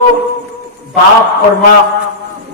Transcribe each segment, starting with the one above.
باپ اور ماں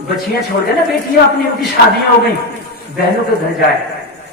بچیاں چھوڑ گئے نا، بیٹیاں اپنی ان کی شادیاں ہو گئی، بہنوں کے گھر جائے،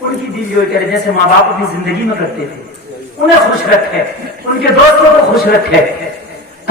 ان کی بیوی ہو کہہ رہے جیسے ماں باپ اپنی زندگی میں کرتے تھے، انہیں خوش رکھے، ان کے دوستوں کو خوش رکھے۔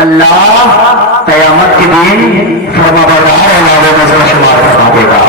اللہ قیامت کے دن فرما بردار علاوہ نظر شمار فرما دے گا۔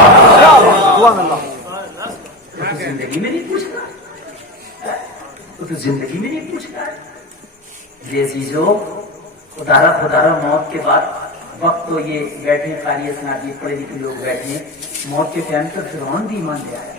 تو زندگی میں نہیں پوچھ رہا، تو زندگی میں نہیں پوچھ رہا ہے۔ یہ عزیزو، خدا را موت کے بعد وقت تو یہ بیٹھے قاری اسناد یہ پڑھے لکھے لوگ بیٹھے، موت کے ٹائم تک فرعون بھی ایمان لے آیا،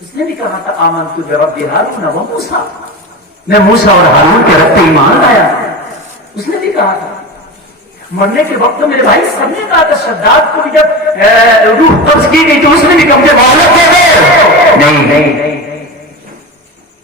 اس نے بھی کہا تھا آمنت برب ہارون و موسیٰ، میں موسیٰ اور ہارون کے رب پہ ایمان لایا، اس نے بھی کہا تھا۔ مرنے کے وقت تو میرے بھائی سب نے کہا تھا، شداد کو بھی جب روح قبض کی گئی تو اس نے بھی کہا مجھے مہلت دے دے، نہیں،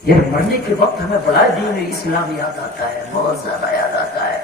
یہ مرنے کے وقت ہمیں بڑا دین اسلام یاد آتا ہے، بہت زیادہ یاد آتا ہے،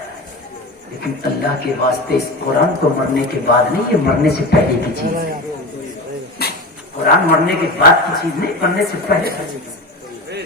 لیکن اللہ کے واسطے اس قرآن تو مرنے کے بعد نہیں، یہ مرنے سے پہلے کی چیز ہے۔ قرآن مرنے کے بعد کی چیز نہیں، مرنے سے پہلے کی چیز ہے۔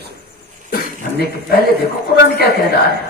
مرنے کے پہلے دیکھو قرآن کیا کہہ رہا ہے،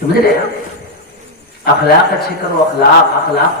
سمجھ رہے ہو؟ اخلاق اچھے کرو، اخلاق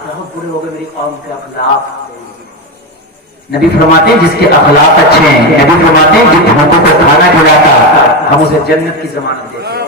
بہت برے ہو گئے میری قوم کے اخلاق۔ نبی فرماتے ہیں جس کے اخلاق اچھے ہیں، نبی فرماتے ہیں جن ہاتھوں کو کھانا کھلاتا ہم اسے جنت کی ضمانت دیتے ہیں۔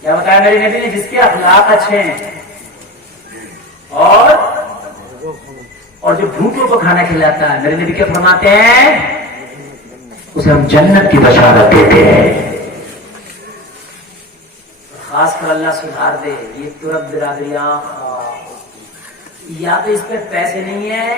کیا بتایا میرے نبی نے؟ جس کے اخلاق اچھے ہیں اور جو بھوکوں کو کھانا کھلاتا ہے، میرے نبی کیا فرماتے ہیں؟ اسے ہم جنت کی بشارت دیتے ہیں۔ خاص کر اللہ سدھار دے یہ ترک برادریاں، یا تو اس پہ پیسے نہیں ہے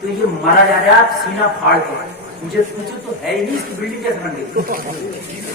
تو یہ مرا جا رہا ہے سینہ پھاڑ کے، مجھے پوچھو تو ہے ہی نہیں، اس کی بلڈنگ کیسے بن گئی؟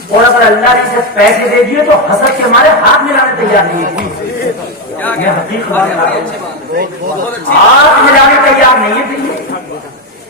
اور اگر اللہ نے اسے پیسے دے دیے تو حسد کے ہمارے ہاتھ ملانے تیار نہیں ہے، یہ حقیقت ہاتھ ملانے تیار نہیں ہے۔ پھر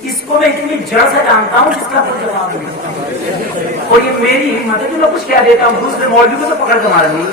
اس کو میں اتنی جڑ سے جانتا ہوں جس کا کوئی جواب نہیں، اور یہ میری ہمت ہے کہ میں کچھ کہہ دیتا ہوں، دوسرے مولوی کو تو پکڑ کے ماریں گے۔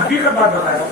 حقیقت بات بتا رہا ہوں،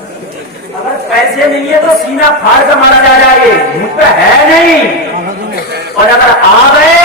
اگر پیسے نہیں ہے تو سینہ پھاڑ کر مارا جا رہا ہے، یہ مجھ پہ ہے نہیں، اور اگر آ گئے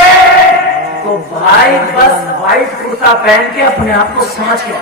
تو بھائی بس وائٹ کرتا پہن کے اپنے آپ کو سمجھ کے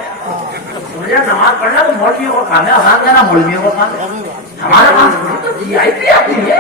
مجھے نماز پڑھنا تو مولویوں کا کام ہے، آرام دینا مولویوں کا کام ہے، ہمارا کام تو جی آئی پی آتی ہے،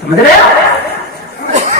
سمجھ رہے ہیں؟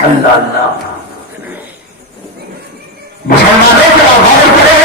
اللہ اللہ مسلمانوں کو آباد کرے،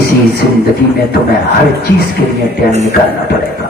اسی زندگی میں تمہیں ہر چیز کے لیے ٹائم نکالنا پڑے گا۔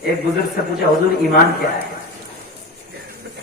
ایک بزرگ سے پوچھا حضور ایمان کیا ہے؟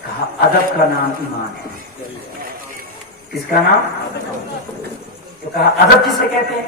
کہا ادب کا نام ایمان ہے۔ کس کا نام؟ تو کہا ادب کسے کہتے ہیں؟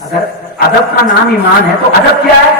اگر ادب کا نام ایمان ہے تو ادب کیا ہے؟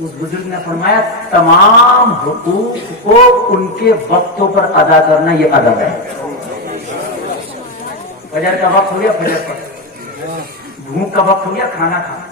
اس بزرگ نے فرمایا تمام حقوق کو ان کے وقتوں پر ادا کرنا یہ ادب ہے۔ فجر کا وقت ہو گیا فجر پر، بھوک کا وقت ہو گیا کھانا کھانا۔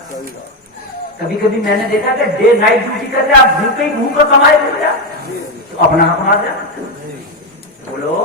کبھی کبھی میں نے دیکھا کہ ڈے نائٹ ڈیوٹی کر رہے آپ بھوک ہی بھوک کا کمائے ہو گیا تو اپنا حق مار دیا، بولو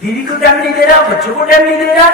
بیوی کو ٹائم نہیں دے رہا، بچوں کو ٹائم نہیں دے رہا،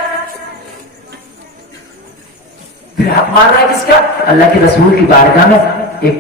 پھر حق مار رہا ہے کس کا؟ اللہ کے رسول کی بارگاہ میں ایک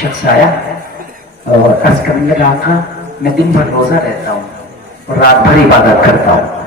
شخص آیا اور عرض کرنے لگا آقا میں دن بھر روزہ رہتا ہوں اور رات بھر عبادت کرتا ہوں،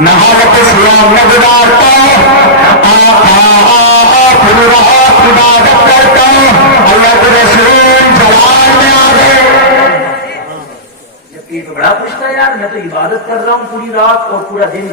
میں حالت اسلام میں گزارتا ہوں، پوری رات عبادت کرتا ہوں، اللہ کے رسول جلال میں آ گئے۔ یہ تو بڑا خوش تھا یار، میں تو عبادت کر رہا ہوں پوری رات اور پورا دن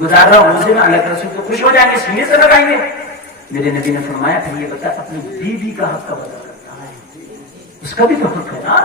گزار رہا ہوں روزے میں، اللہ کے رسول تو خوش ہو جائیں گے، سینے سے لگائیں گے۔ میرے نبی نے فرمایا پھر یہ بتا اپنی بیوی کا حق کب ادا کرتا ہے؟ اس کا بھی تو حق ہے نا،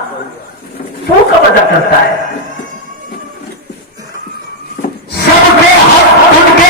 وہ کب ادا کرتا ہے؟ سب کے حق ان کے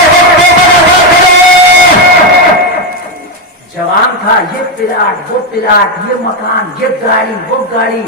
جوان تھا، یہ پلاٹ وہ پلاٹ، یہ مکان یہ گاڑی وہ گاڑی،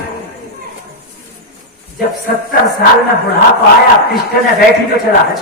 جب 70 سال میں بڑھاپا آیا پشتے میں بیٹھی تو چلا حج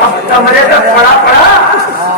اب کمرے پہ پڑا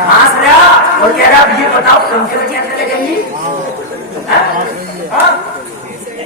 ہنس رہا اور کہہ رہا اب یہ بتاؤ کنکر کیسے لگیں گی،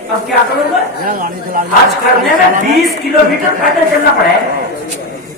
اب کیا کروں گا؟ حج کرنے میں 20 کلومیٹر پیدل چلنا پڑے،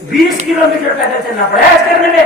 20 کلومیٹر پیدل چلنا پڑے حج کرنے میں،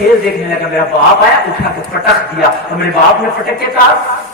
کھیل دیکھنے لگا. میرا باپ آیا, اٹھا کے پٹک دیا, اور میرے باپ نے پٹک کے کہا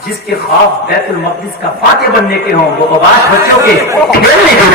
جس کے خواب بیت المقدس کا فاتح بننے کے ہوں وہ عباس بچوں کے کھیلنے کے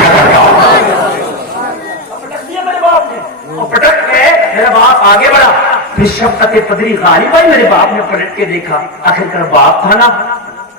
پٹک دیا میرے باپ نے, اور پٹک کے میرا باپ آگے بڑھا. پھر شفقت پدری غالب آئی, میرے باپ نے پلٹ کے دیکھا, آخر کر باپ تھا نا,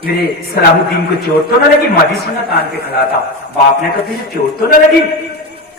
میرے صلاح الدین کو چوٹ تو نہ لگی, ماجی سے نہ کان کے کھڑا تھا. باپ نے کہا تجھے چوٹ تو نہ لگی؟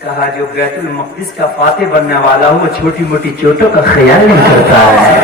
کہا جو بیت المقدس کا فاتح بننے والا ہو وہ چھوٹی موٹی چوٹوں کا خیال نہیں کرتا ہے.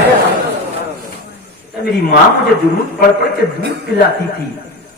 میری ماں مجھے درود پڑھ پڑھ کے دودھ پلاتی تھی,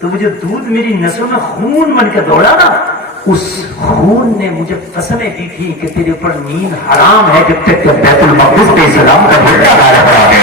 تو مجھے دودھ میری نسوں میں خون بن کے دوڑا نا, اس خون نے مجھے قسمیں دی تھی کہ تیرے اوپر نیند حرام ہے جب تک کہ بیت المقدس پہ اسلام کا جھنڈا لہرا ہے.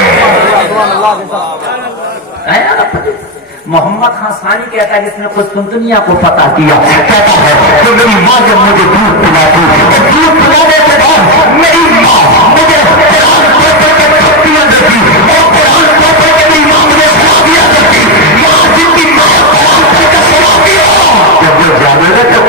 محمد خان ثانی کہتا ہے جس نے قسطنطنیہ کو فتح کیا, کہتا ہے کہ میری ماں جب مجھے دودھ پلاتی, دودھ پلانے کے بعد میری ماں مجھے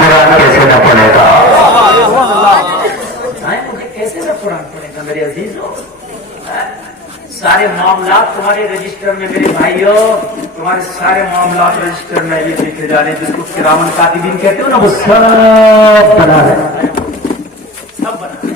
قرآن کیسے نہ پڑے گا, مجھے کیسے نہ قرآن پڑے گا میرے عزیزوں. سارے معاملات تمہارے رجسٹر میں میرے بھائیوں, تمہارے سارے معاملات رجسٹر میں یہ لکھے جا رہے ہیں جس کو کرامن کاتبین کہتے ہو نا, وہ سب بنا رہے, سب بنا رہے.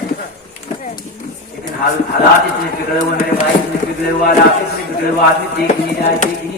لیکن حالات اتنے بگڑے ہوئے میرے بھائی, اتنے بگڑے ہوئے حالات, اتنے بگڑے ہوئے آدمی دیکھ نہیں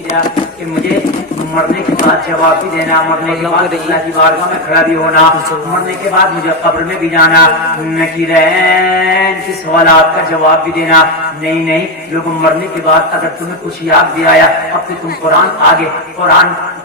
جا کہ مجھے مرنے کے بعد جواب بھی دینا, مرنے کے بعد اللہ کی بارگاہ میں کھڑا بھی ہونا, مرنے کے بعد مجھے قبر میں بھی جانا, نکیرین کے سوالات کا جواب بھی دینا. نہیں, لوگوں مرنے کے بعد اگر تمہیں کچھ یاد بھی آیا, اب تو تم قرآن آگے,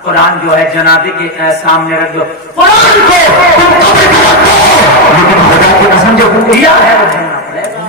قرآن جو ہے جنازے کے سامنے رکھ دو, قرآن کو لیکن خدا کی قسم جو دیا ہے وہ جننا پڑے گا.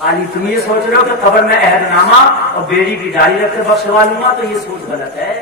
علی تم یہ سوچ رہے ہو کہ قبر میں عہد نامہ اور بیڑی کی ڈالی رکھ کے بخشوا لوں گا, تو یہ سوچ غلط ہے.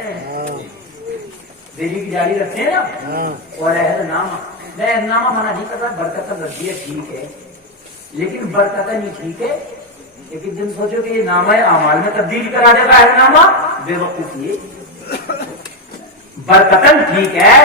بیڑی کی ڈالی رکھتے ہیں نا, اور عہد نامہ, میں عہد نامہ منع نہیں کر رہا, برکت رکھ دیا ٹھیک ہے, لیکن برکت نہیں ٹھیک ہے. لیکن تم سوچو کہ یہ نامہ اعمال میں تبدیل کرا دے گا عہد نامہ, بے وقوفی. برکتن ٹھیک ہے,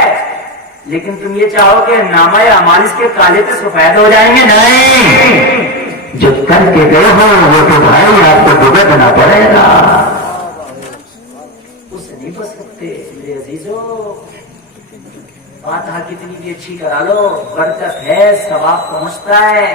لیکن تم یہ چاہو کہ نامہ اعمال اس کے کالے پہ سفید ہو جائیں گے. نہیں, جو کر کے گئے ہو وہ تو بھائی آپ کو بھگتنا پڑے گا, اس سے نہیں بچ سکتے میرے عزیزوں. بات کتنی بھی اچھی کرا لو, برکت ہے, ثواب پہنچتا ہے,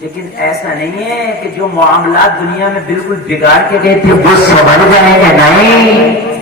لیکن ایسا نہیں ہے کہ جو معاملات دنیا میں بالکل بگاڑ کے گئے تھے وہ سنبھل جائیں گے. نہیں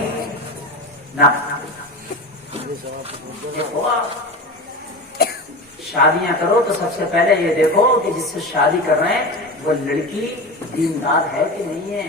نہ, شادیاں کرو تو سب سے پہلے یہ دیکھو کہ جس سے شادی کر رہے ہیں وہ لڑکی دیندار ہے کہ نہیں ہے,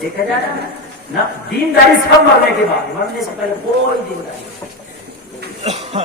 دیکھا جا رہا ہے نا. دینداری سب مرنے کے بعد, مرنے سے پہلے کوئی دینداری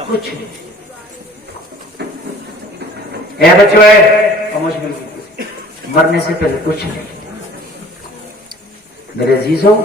کچھ نہیں. اے بچوں خاموش, مرنے سے پہلے کچھ نہیں. میرے عزیزوں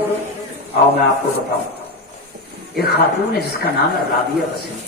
آؤ میں آپ کو بتاؤں, ایک خاتون ہے جس کا نام ہے رابعہ بسری.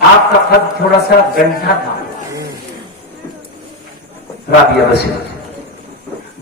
آپ کا قد تھوڑا سا گنٹھا تھا, رابعہ بسری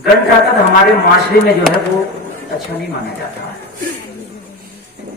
گنٹھا قد ہمارے معاشرے میں جو ہے وہ اچھا نہیں مانا جاتا,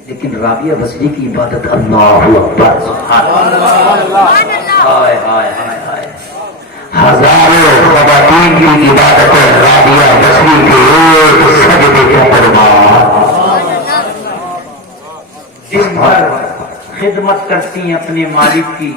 لیکن رابعہ بسری کی عبادت اللہ اکبر, ہائے ہائے ہائے ہائے, ہزاروں خواتین کی عبادت رابعہ بسری کے ایک سجدے کے دربار. دن بھر خدمت کرتی ہیں اپنے مالک کی,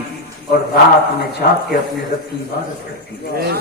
اور رات میں جاگ کے اپنے رب کی عبادت کرتی ہیں.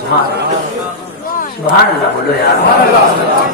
سبحان اللہ بولو یار.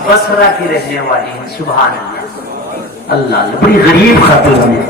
بصرہ کی رہنے والی ہیں, سبحان اللہ. اللہ بڑی غریب خاتون ہے,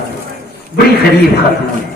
بڑی غریب خاتون ہے.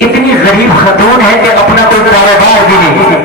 اتنی غریب خاتون ہے کہ اپنا کوئی کاروبار بھی نہیں,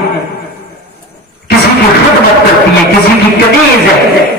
کسی کی خدمت کرتی ہے, کسی کی کنیز ہے.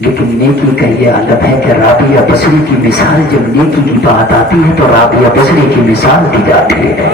لیکن نیکی کا یہ عالم ہے کہ رابعہ بسری کی مثال جب نیکی کی بات آتی ہے تو رابعہ بسری کی مثال دی جاتی ہے.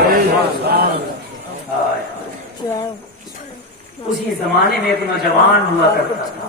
اسی زمانے میں ایک نوجوان ہوا کرتا تھا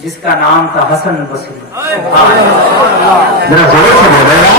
جس کا نام تھا حسن بصری. ذرا زور سے بولے نا,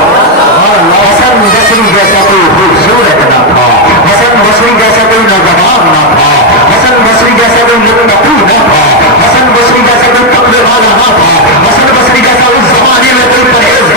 حسن بصری جیسا کوئی خوبصورت نہ تھا, حسن بصری جیسا کوئی نوجوان نہ تھا, حسن بصری جیسا کوئی متقی نہ تھا, حسن بصری جیسا کوئی تقوی والا نہ تھا, حسن بصری جیسا اس زمانے میں کوئی پرہیزگار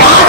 5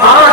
5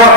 5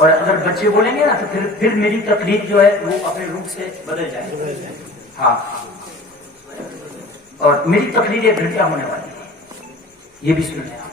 اور اگر بچے بولیں گے نا تو پھر میری تقریر جو ہے وہ اپنے روپ سے بدل جائے گی. ہاں اور میری تقریر 1 گھنٹہ ہونے والی ہے, یہ بھی سنیں آپ.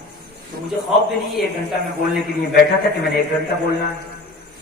تو مجھے خوف بھی نہیں ہے, 1 گھنٹہ میں بولنے کے لیے بیٹھا تھا کہ میں نے 1 گھنٹہ بولنا ہے.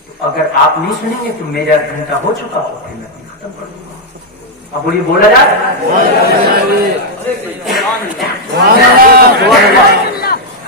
تو اگر آپ نہیں سنیں گے تو میرا 1 گھنٹہ ہو چکا ہو, پھر میں ختم کر دوں گا. اب بولیے بولا جائے.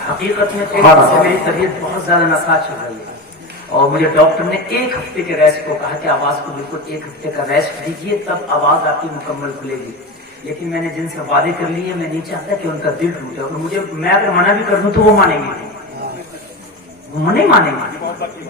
حقیقت میں میری طبیعت بہت زیادہ ناساز چل رہی ہے اور مجھے ڈاکٹر نے 1 ہفتے کے ریسٹ کو کہا کہ آواز کو بالکل 1 ہفتے کا ریسٹ دیجیے, تب آواز آپ کی مکمل کھلے گی. لیکن میں نے جن سے وعدے کر لیے, میں نہیں چاہتا کہ ان کا دل ٹوٹے. اور میں اگر منع بھی کر دوں تو وہ مانیں گے, وہ نہیں مانیں گے.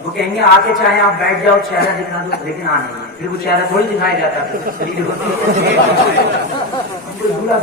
وہ کہیں گے آ کے چاہے آپ بیٹھ جاؤ, چہرہ دکھا دو, لیکن آنے گے. پھر وہ چہرہ تھوڑی دکھایا جاتا ہے,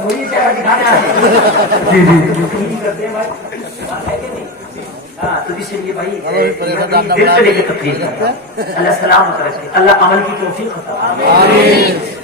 تھوڑی چہرہ دکھانا ہے. کرتے ہیں بھائی, ہاں تو اس لیے بھائی دل سے لے کے تقریر کرتا ہوں. اللہ سلامت رکھے, اللہ عمل کی توفیق عطا فرمائے.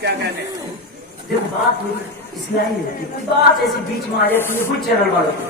کیا کہنے جب بات اسلامی رہتی, کوئی بات ایسی بیچ میں آ جاتی ہے, کوئی چینل والوں کو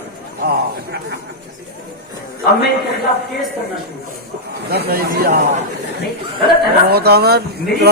اب میں ان کے خلاف کیس کرنا شروع کروں گا. غلط ہے نا, میری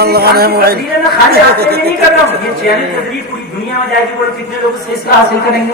میں خالی آپ کے لیے نہیں کر رہا ہوں. یہ چینل تقریر پوری دنیا میں جائے گی, بولے کتنے لوگ اس سے اصلاح حاصل کریں گے.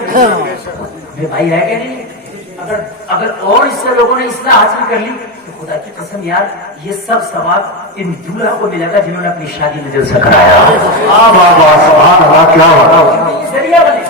میرے بھائی ہے کہ نہیں, اگر اور اس سے لوگوں نے اصلاح حاصل کر لی تو خدا کی قسم یار, یہ سب ثواب ان دولہا کو ملے گا جنہوں نے اپنی شادی میں دل سے کرایا. یہ ذریعہ بنے,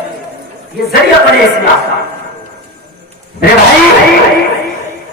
یہ ذریعہ بنے اصلاح کا. میرے بھائی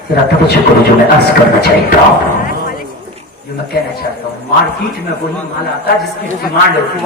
ذرا توجہ کرو, جو میں عرض کرنا چاہتا ہوں, جو میں کہنا چاہتا ہوں, مارکیٹ میں وہی مال آتا ہے جس کی ڈیمانڈ ہوتی ہے.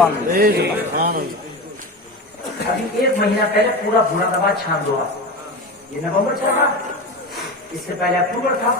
ابھی 1 مہینہ پہلے پورا مراد آباد چھان دو. یہ نومبر چل رہا, اس سے پہلے اکتوبر تھا.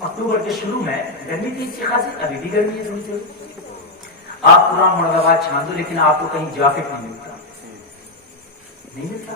اکتوبر کے شروع میں گرمی تھی اچھی خاصی, ابھی بھی گرمی ہے تھوڑی تھوڑی. آپ پورا مراد آباد چھان دو, لیکن آپ کو کہیں جاکٹ نہیں ملتا, نہیں ملتا.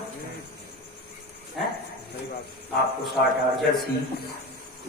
آپ کو ساٹا, جرسی,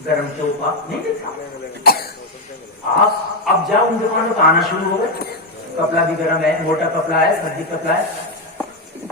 گرم ٹوپا نہیں ملتا. آپ اب جاؤ ان دکانوں کا آنا شروع ہو گئے. کپڑا بھی گرم ہے, موٹا کپڑا ہے, سردی کپڑا ہے.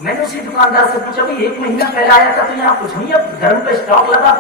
میں نے اسی دکاندار سے پوچھا بھائی 1 مہینہ پہلے آیا تھا تو یہاں کچھ نہیں, اب گرم کا اسٹاک لگا.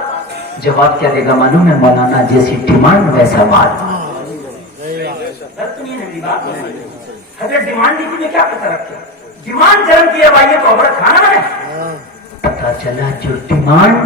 جواب کیا دے گا معلوم ہے, مولانا جیسی ڈیمانڈ ویسا مال. اگر ڈیمانڈ نہیں تھی میں کیا پتہ رکھا, ڈیمانڈ گرم کی ہے بھائی, یہ تو بڑا کھانا ہے. پتا چلا جو ڈیمانڈ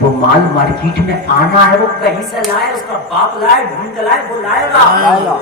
وہ مال مارکیٹ میں آنا ہے وہ کہیں سے لائے, اس کا باپ لائے, ڈھونڈ کے لائے, وہ لائے گا.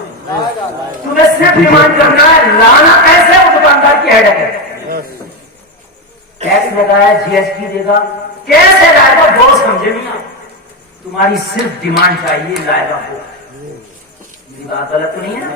تمہیں صرف ڈیمانڈ کرنا ہے, لانا ایسے وہ دکاندار کی ہیڈک ہے. ٹیکس لگایا, GST دے گا, کیسے لائے گا وہ سمجھے نہیں آپ. تمہاری صرف ڈیمانڈ چاہیے, لائے گا وہ. میری بات غلط تو نہیں ہے نا.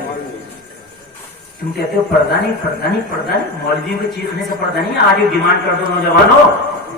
تم کہتے ہو پردہ نہیں, پردہ نہیں, پردہ نہیں, مولویوں کے چیخنے سے پردہ نہیں. آج یہ ڈیمانڈ کر دو نوجوانوں,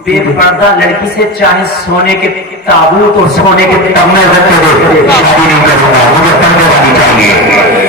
بے پردہ لڑکی سے چاہے سونے کے تابوت اور سونے کے تمغے رکھ دو, شادی نہیں کر سکتا, مجھے پردہ نہیں چاہیے.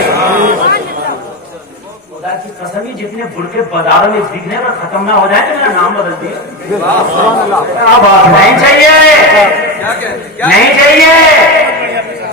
خدا کی قسم ہی جتنے برقے بازاروں میں بکنے پر ختم نہ ہو جائے تو میرا نام بدل دیا. نہیں چاہیے, نہیں چاہیے.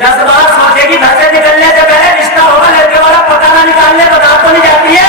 10 بار سوچے گی گھر سے نکلنے سے پہلے رشتہ ہوگا, لڑکے والا پتہ نہ نکالنے بتا تو نہیں جاتی ہے.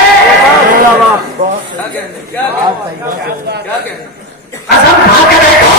قسم کھا کے دیکھو,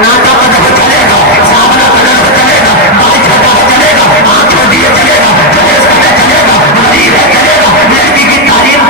ناٹا چلے گا, سامنا چلے گا, بھائی چھوٹا چلے گا, آنکھ چھوٹی چلے گا, چلے گا, مزید چلے گا, لڑکی کی تعلیم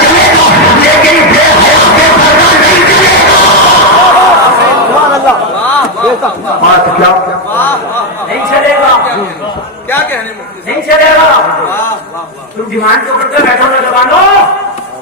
چلے گا, لیکن بے حیا بے پردہ نہیں چلے گا. بات کیا نہیں چلے گا, کیا کہنے نہیں چلے گا. تم ڈیمانڈ کو کرتے بیٹھو نوجوانوں,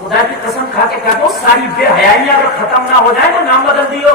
خدا کی قسم کھا کے کہہ دو ساری بے حیائیاں اگر ختم نہ ہو جائیں تو نام بدل دیو.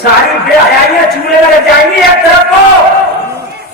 ساری بے حیائیاں چولہے میں رہ جائیں گی ایک طرف کو,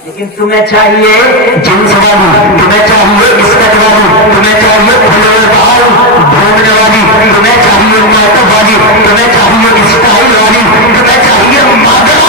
لیکن تمہیں چاہیے جنس والی, تمہیں چاہیے عزت والی, تمہیں چاہیے گھومنے والی, تمہیں چاہیے معتب والی, تمہیں چاہیے اسٹائل والی, تمہیں چاہیے مادر.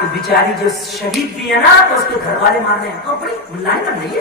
تو بیچاری جو شہید بھی ہے نا تو اس کے گھر والے مارنے ہیں, بڑی ملائیں کر رہی ہے.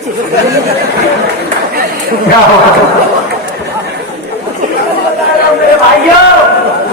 میرے بھائیوں,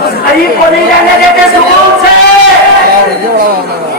اس غریب کو نہیں رہنے دیتے سکون سے.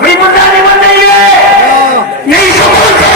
بڑی مدعا نہیں بن رہی ہے, نہیں سکون سے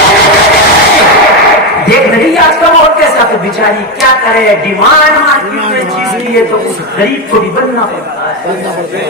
دیکھ رہی آج کا ماحول کیسا. تو بیچاری کیا کرے, ڈیمانڈ مارکیٹ میں چیز لیے تو اس غریب کو بھی بننا پڑتا ہے.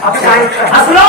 اب چاہے ہنس لو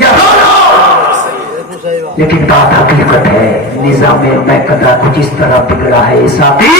یا رو لو، لیکن بات حقیقت ہے نظام میکدہ کچھ اس طرح بگڑا ہے ساتھی،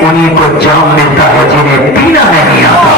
انہیں کو جام ملتا ہے جنہیں پینا نہیں آتا۔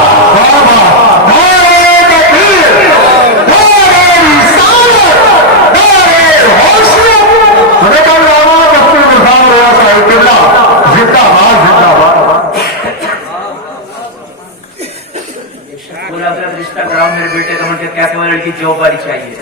رشتہ کراؤ میرے بیٹے کا، مجھے کہتے وہ لڑکی جاب والی چاہیے۔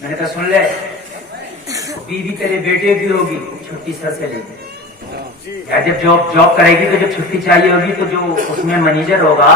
میں نے کہا سن لے، بیوی تیرے بیٹے کی ہوگی، چھٹی سر سے لے گی، جب جاب کرے گی تو جب چھٹی چاہیے ہوگی تو جو اس میں مینیجر ہوگا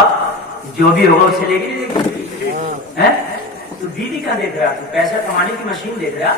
جو بھی ہوگا اسے لے گی تو بیوی کا دیکھ رہا، تو پیسہ کمانے کی مشین دیکھ رہا،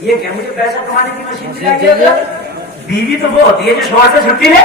یہ کہ مجھے پیسہ کمانے کی مشین دلائی، بیوی تو وہ ہوتی ہے جو شوہر سے چھٹی لے،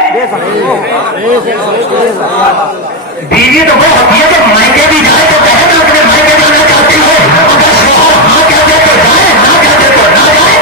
بیوی تو وہ ہوتی ہے جو مائکے بھی جائے تو بہن اپنے مائکے جانا چاہتی ہے، اگر شوہر ہاں کہتے تو جائے، نہ کہتے تو نہ جائے۔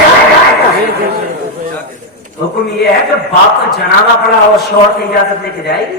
حکم یہ ہے کہ باپ کا جنازہ پڑا اور شوہر کی اجازت لے کے جائے گی،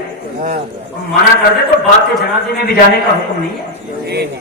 منع کر دے تو باپ کے جنازے میں بھی جانے کا حکم نہیں ہے۔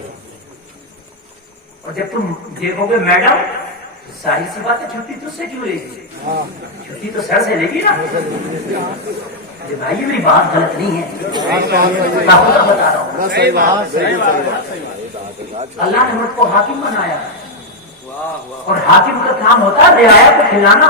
اور جب تم دیکھو گے میڈم ساری سی بات ہے، چھٹی تجھ سے کیوں لے گی؟ چھٹی تو سر سے لے گی نا۔ بھائی میری بات غلط نہیں ہے، میں خدا بتا رہا ہوں، اللہ نے مجھ کو حاکم بنایا اور حاکم کا کام ہوتا ہے رعایا کو کھلانا،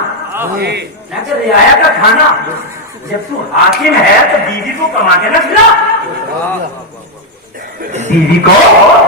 نہ کہ رعایا کا کھانا۔ جب تو حاکم ہے تو بیوی کو کما کے نہ کھلا، بیوی کو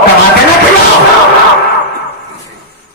کما کے نہ کھلا۔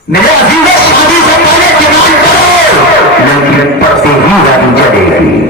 میرے عزیز شادی سے پہلے جنان کرو، لیکن پڑتے ہی رانی چلے گی۔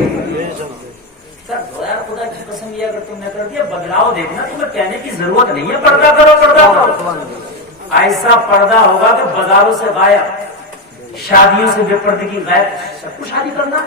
خدا کی قسم یہ اگر تم نے کر دیا بدلاؤ دیکھنا، تمہیں کہنے کی ضرورت نہیں ہے پردہ کرو پردہ کرو، ایسا پردہ ہوگا کہ بازاروں سے غائب، شادیوں سے بے پردگی غائب، سب کو شادی کرنا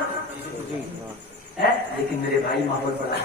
ہے۔ لیکن میرے بھائی ماحول بڑا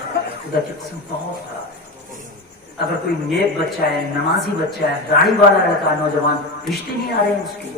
خدا کی قسم بہت خراب ہے۔ اگر کوئی نیک بچہ ہے، نمازی بچہ ہے، گاڑی والا لڑکا نوجوان، رشتے نہیں آ رہے ہیں اس کے۔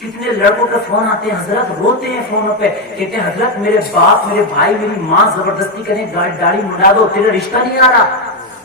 کتنے لڑکوں کے فون آتے ہیں، حضرت روتے ہیں فونوں پہ، کہتے ہیں حضرت میرے باپ میرے بھائی میری ماں زبردستی کریں داڑھی منڈا دو، تیرا رشتہ نہیں آ رہا۔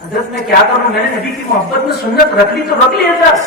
حضرت میں کیا کروں، میں نے نبی کی محبت میں سنت رکھ لی تو رکھ لی حضرت،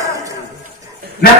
میں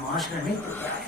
معاشرہ نہیں کرتا ہے۔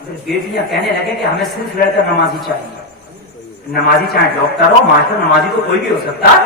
اگر بیٹیاں کہنے لگے کہ ہمیں صرف لڑکا نمازی چاہیے، نمازی چاہے ڈاکٹر ہو ماسٹر، نمازی تو کوئی بھی ہو سکتا ہے،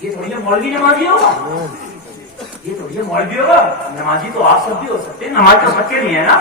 یہ تھوڑی مولوی نمازی ہوگا، یہ تھوڑی مولوی ہوگا، نمازی تو آپ سب بھی ہو سکتے ہیں، نماز تو سب کے لیے ہے نا۔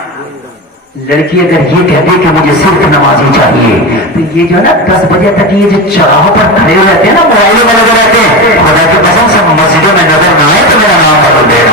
لڑکی اگر یہ کہتے کہ مجھے صرف نمازی چاہیے تو یہ جو ہے نا 10 بجے تک یہ جو چراہوں پر کھڑے ہوئے رہتے ہیں نا، موبائلوں میں لگے رہتے ہیں، خدا کی قسم سے مسجدوں میں نظر نہ آئے تو میرا نام بدل دے گا۔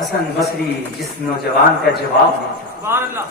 حسن بصری جس نوجوان کا جواب نہیں تھا،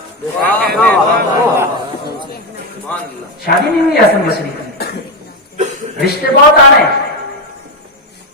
شادی نہیں ہوئی حسن بصری کی، رشتے بہت آ رہے ہیں،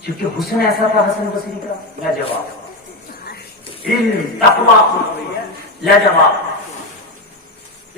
کیونکہ حسن ایسا تھا حسن بصری کا، لاجواب، علم تقوی لاجواب،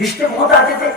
رشتے بہت آتے تھے،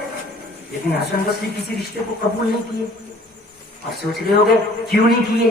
لیکن حسن بصری کسی رشتے کو قبول نہیں کیے۔ اور سوچ رہے ہوگے کیوں نہیں کیے؟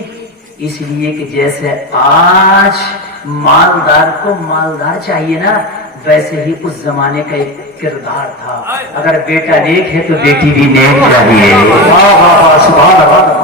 اس لیے کہ جیسے آج مالدار کو مالدار چاہیے نا، ویسے ہی اس زمانے کا ایک کردار تھا، اگر بیٹا نیک ہے تو بیٹی بھی نیک چاہیے۔ سبحان اللہ۔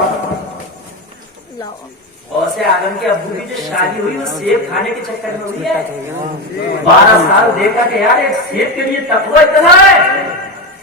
غوث اعظم کے ابو کی جو شادی ہوئی وہ سیب کھانے کے چکر میں ہوئی ہے، 12 سال دیکھا کہ یار ایک سیب کے لیے تقوی اتنا ہے،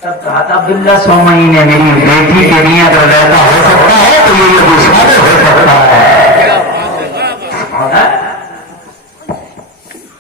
تب کہا تھا عبداللہ 100 مہینے میری بیٹی کے لیے اگر لڑکا ہو سکتا ہے تو یہ دوسرا ہو سکتا ہے۔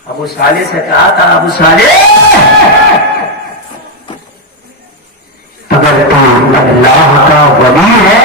ابو صالح سے کہا تھا، ابو صالح اگر تو اللہ کا ولی ہے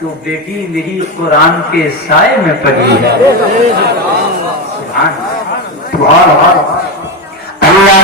تو بیٹی میری قرآن کے سائے میں پڑی ہے۔ اللہ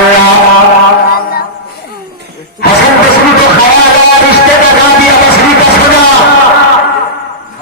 حسن بصری کو کھایا گیا، رشتے کا رابعہ بصری کا سنا،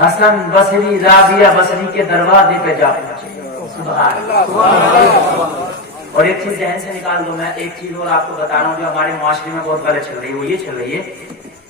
حسن بصری رابعہ بصری کے دروازے پہ جا پہنچے۔ سبحان اللہ۔ اور ایک چیز ذہن سے نکال دو، میں ایک چیز اور آپ کو بتا رہا ہوں جو ہمارے معاشرے میں بہت غلط چل رہی ہے، وہ یہ چل رہی ہے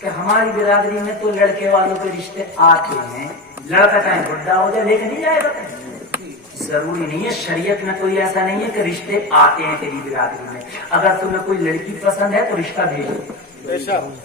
کہ ہماری برادری میں تو لڑکے والوں کے رشتے آتے ہیں، لڑکا چاہے بڈھا ہو جائے لے کے نہیں جائے گا، ضروری نہیں ہے، شریعت میں کوئی ایسا نہیں ہے کہ رشتے آتے ہیں تیری برادری میں. اگر تمہیں کوئی لڑکی پسند ہے تو رشتہ بھیج دو،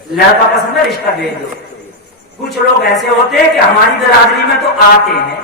لڑکا پسند ہے رشتہ بھیج دو. کچھ لوگ ایسے ہوتے ہیں کہ ہماری برادری میں تو آتے ہیں،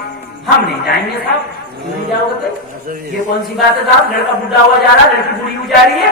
ہم نہیں جائیں گے صاحب. نہیں جاؤ گے تو یہ کون سی بات ہے صاحب؟ لڑکا بڈھا ہوا جا رہا ہے، لڑکی بوڑھی ہو جا رہی ہے،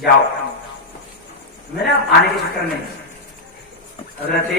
جاؤ. میں نے آنے کے چکر میں حضرت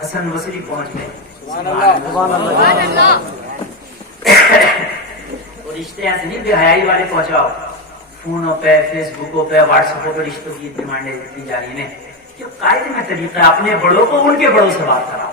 حسن بصری پہنچ گئے. اور رشتے ایسے نہیں بے حیائی والے پہنچاؤ، فونوں پہ، فیس بکوں پہ، واٹس ایپوں پہ رشتوں کی ڈیمانڈیں دی جا رہی ہیں. یہ قاعدے میں طریقہ ہے، اپنے بڑوں کو ان کے بڑوں سے بات کراؤ،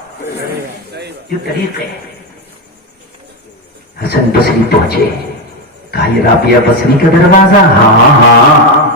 یہ طریقے ہیں. حسن بصری پہنچے، کہا یہ رابعہ بصری کا دروازہ؟ ہاں ہاں.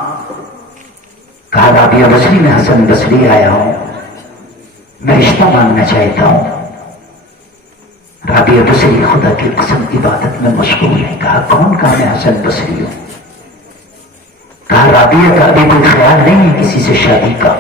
کہا رابعہ بصری میں حسن بصری آیا ہوں، میں رشتہ مانگنا چاہتا ہوں. رابعہ بصری خدا کی قسم عبادت میں مشغول ہے. کہا کون؟ کہا میں حسن بصری ہوں. کہا رابعہ کا ابھی کوئی خیال نہیں ہے کسی سے شادی کا؟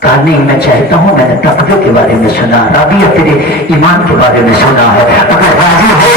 کہا نہیں، میں چاہتا ہوں، میں نے تقوی کے بارے میں سنا، رابعہ تیرے ایمان کے بارے میں سنا ہے، اگر راضی ہو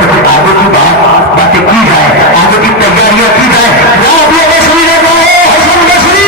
تو پھر آگے کی باتیں کی جائے، آگے کی تیاریاں کی جائے. رابعہ بصری نے کہا حسن بصری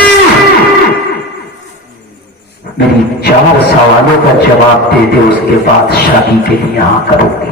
میری 4 سوالوں کا جواب دے دے، اس کے بعد شادی کے لیے ہاں کرو گی.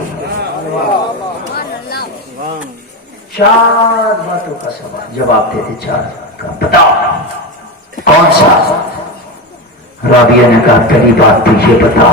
4 باتوں کا سوال جواب دے دے، 4 کا. بتا کون سا؟ رابعہ نے کہا پہلی بات تو یہ بتا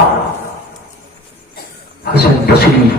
حسن بصری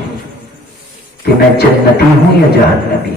کہ میں جنتی ہوں یا جہنمی؟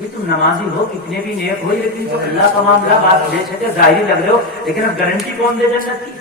یہ تم نمازی ہو، کتنے بھی نیک ہو، لیکن تو اللہ کا معاملہ بات لے سکے، ظاہری لگ رہے ہو، لیکن اب گارنٹی کون دے جنت کی؟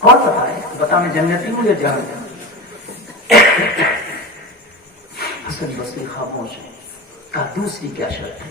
کون بتا ہے؟ بتا میں جنتی ہوں یا جہنمی؟ حسن بصری خاموش ہے. کہا دوسری کیا شرط ہے؟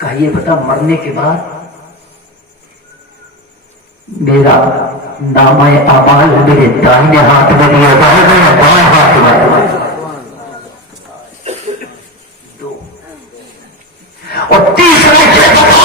کہا یہ بتا مرنے کے بعد میرا نامہ اعمال میرے دائیں ہاتھ میں دیا جائے گا یا بائیں ہاتھ میں؟ 2. اور تیسرا یہ بتا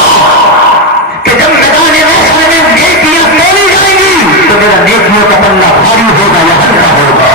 کہ جب میدان محشر میں نیکیاں تولی جائیں گی تو میرا نیکیوں کا پلہ بھاری ہوگا یا ہلکا ہوگا؟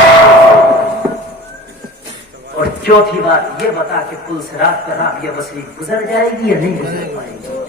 اور چوتھی بات یہ بتا کہ پل صراط پر رابعہ بصری گزر جائے گی یا نہیں گزر پائے گی؟